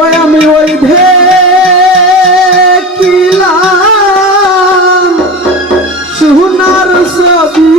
ওই আমি ওই দেখিলাম সোনার ছবি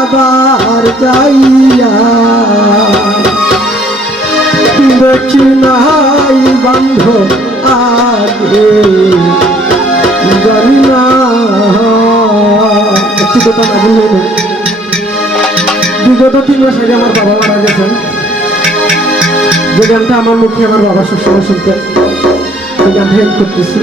আবার যাইয়া দেখি নাই বান্ধব আগে জানি না একটি কথা না বললে না। বিগত 3 মাস আগে আমার বাবা মারা গেছেন। যে গানটা আমার মুখে আমার বাবা সবসময় শুনতেন, সেই গানটা হেল্প করতেছি।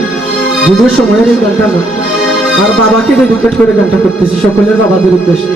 যদিও সময়ের এই গানটা না, আর বাবাকে ডেডিকেট করে গানটা করতেছি সকলের বাবাদের উদ্দেশ্যে।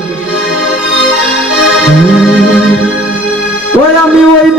ওই আমি ওই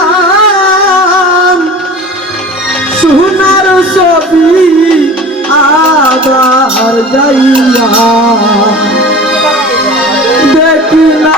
দেখিলাম সোনার ছবি আবার যাইয়া দেখি নাই।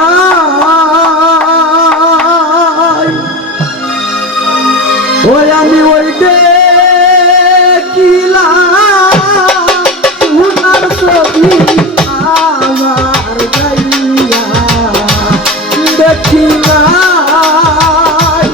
ওই আমি ওই দেখিলাম সোনার ছবি আবার যাইয়া দেখি নাই।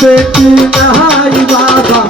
দেখি নাই বাবা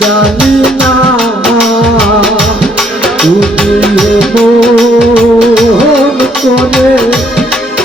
জানি না তুমি মন করে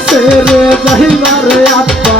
সেরে যাইবার আত্মা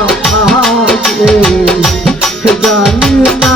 জানি না।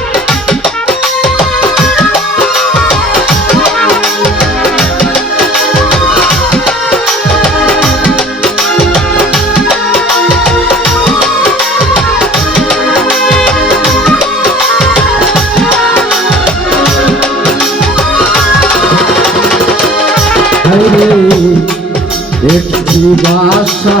একটি বাসা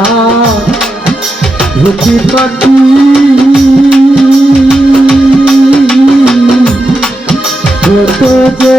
ধুতি পাখি কত যে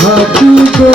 থাকি গো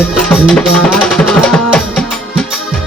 একটি বাসা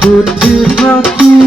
ধুতি পাখি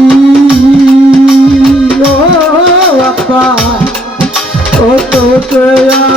ও আপা কত দয়া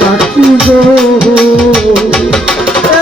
পাখি গো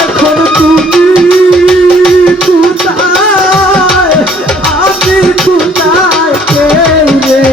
এখন তুমি কোথায় আমি কোথায় কেউ রে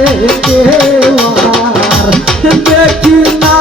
কেউ আর দেখি না।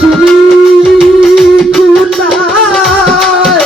তুমি কোথায়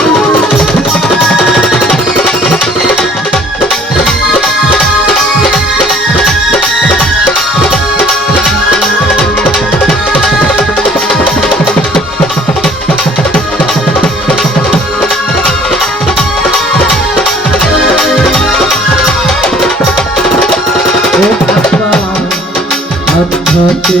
আত্মাতে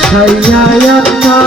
ছাইয়ায়াত্মা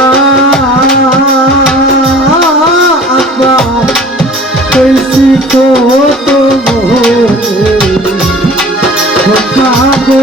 আত্মা কইছি তো কথা গো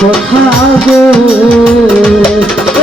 কথা গো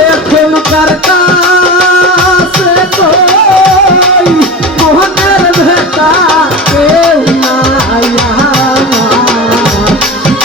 এখনকার কাছে কই মোহনের ভেতা কেউ নাই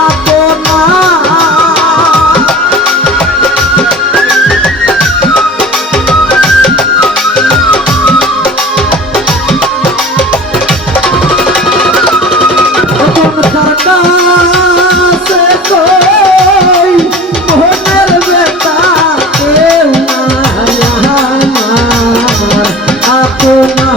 আপনা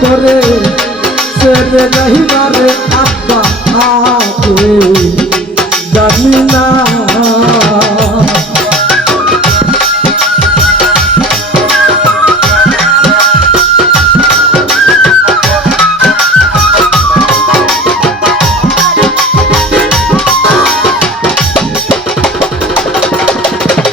করে সেরে রহিবারে আব্বা আপে জানি না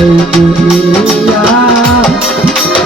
এই দুনিয়া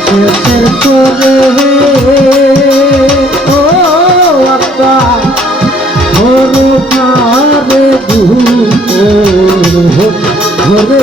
শেষের করে ও আব্বা ঘরে ঘরে ঘরে ঘরে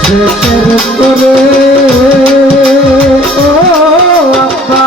শেষের করে ও আব্বা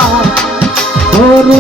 ঘরে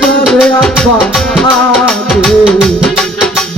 ঘরে আব্বা আগে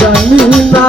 জানি না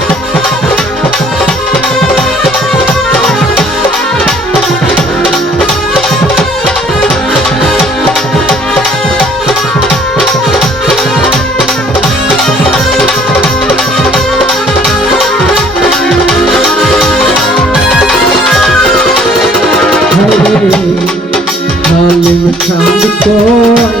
হালিম চাঁদ কয়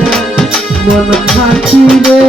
মন থাকি রে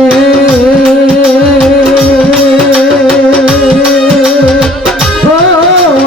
ও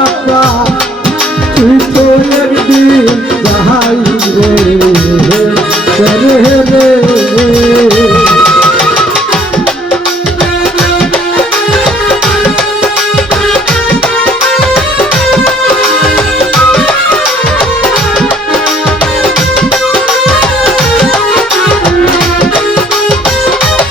আব্বা তুই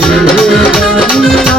জানি না